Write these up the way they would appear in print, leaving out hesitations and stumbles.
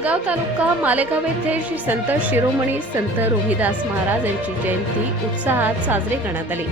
मळगाव तालुका मालेगाव येथे श्री संत शिरोमणी संत रोहिदास महाराज यांची जयंती उत्साहात साजरी करण्यात आली।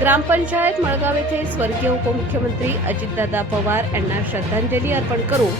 ग्रामपंचायत मळगाव येथे स्वर्गीय उपमुख्यमंत्री अजितदादा पवार यांना श्रद्धांजली अर्पण करून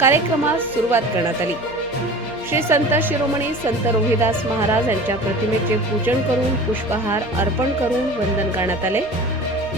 कार्यक्रमास सुरुवात करण्यात आली। श्री संत शिरोमणी संत रोहिदास महाराज यांच्या प्रतिमेचे पूजन करून पुष्पहार अर्पण करून वंदन करण्यात आले।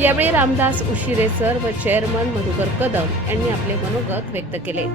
यावेळी रामदास उशिरे सर व चेअरमन मधुकर कदम यांनी आपले मनोगत व्यक्त केले।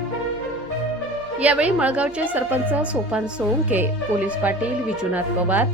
यावेळी मळगावचे सरपंच सोपान सोळंके, पोलीस पाटील विजुनाथ पवार,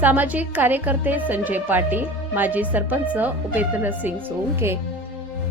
सामाजिक कार्यकर्ते संजय पाटील, माजी सरपंच उपेंद्रसिंग सोळंके,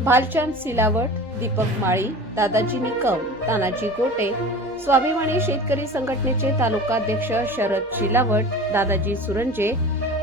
भालचंद सिलावट, दीपक माळी, दादाजी निकम, तानाजी गोटे, स्वाभिमानी शेतकरी संघटनेचे तालुकाध्यक्ष शरद शिलावट, दादाजी सुरंजे,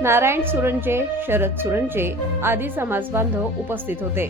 नारायण सुरंजे, शरद सुरंजे आदी समाज बांधव उपस्थित होते।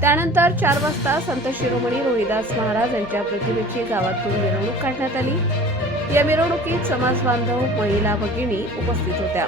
त्यानंतर 4 वाजता संत शिरोमणी रोहिदास महाराज यांच्या प्रतिमेची गावातून मिरवणूक काढण्यात आली। या मिरवणुकीत समाज बांधव, महिला भगिनी उपस्थित होत्या।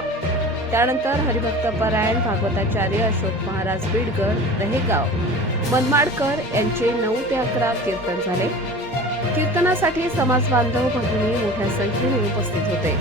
त्यानंतर हरिभक्त परायण भागवताचार्य अशोक महाराज बीडगड रहेगाव मनमाडकर यांचे 9 ते 11 कीर्तन झाले। कीर्तनासाठी समाज बांधव भगिनी मोठ्या संख्येने उपस्थित होते।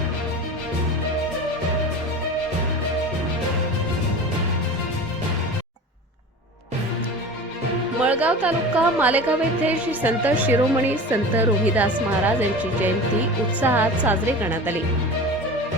मळगाव तालुका मालेगाव येथे श्री संत शिरोमणी संत रोहिदास महाराज यांची जयंती उत्साहात साजरी करण्यात आली।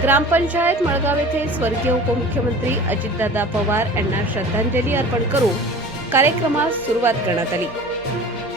ग्रामपंचायत मळगाव येथे स्वर्गीय उपमुख्यमंत्री अजितदादा पवार यांना श्रद्धांजली अर्पण करून कार्यक्रमास सुरुवात करण्यात आली।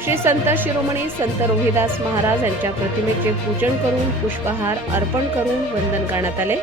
श्री संत शिरोमणी संत रोहिदास महाराज यांच्या प्रतिमेचे पूजन करून पुष्पहार अर्पण करून वंदन करण्यात आले।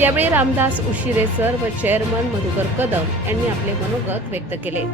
यावेळी रामदास उशिरे सर व चेअरमन मधुकर कदम यांनी आपले मनोगत व्यक्त केले।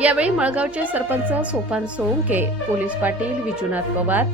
यावेळी मळगावचे सरपंच सोपान सोळंके, पोलीस पाटील विजुनाथ पवार,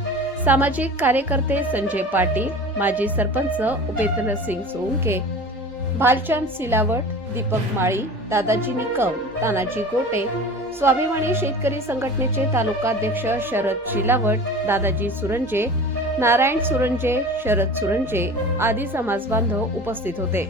सामाजिक कार्यकर्ते संजय पाटील, माजी सरपंच उपेंद्रसिंग सोळंके, भालचंद सिलावट, दीपक माळी, दादाजी निकम, तानाजी गोटे, स्वाभिमानी शेतकरी संघटनेचे तालुकाध्यक्ष शरद शिलावट, दादाजी सुरंजे, नारायण सुरंजे, शरद सुरंजे आदी समाज बांधव उपस्थित होते।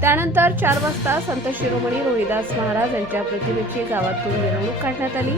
त्यानंतर 4 वाजता संत शिरोमणी रोहिदास महाराज यांच्या प्रतिमेची गावातून मिरवणूक काढण्यात आली।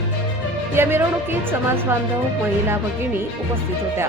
या मिरवणुकीत समाज बांधव, महिला भगिनी उपस्थित होत्या।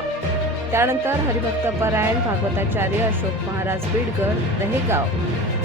त्यानंतर हरिभक्त परायण भागवताचार्य अशोक महाराज बीडगड रहेगाव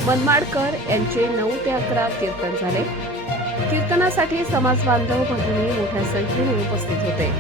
मनमाडकर यांचे 9 ते 11 कीर्तन झाले। कीर्तनासाठी समाज बांधव भगिनी मोठ्या संख्येने उपस्थित होते।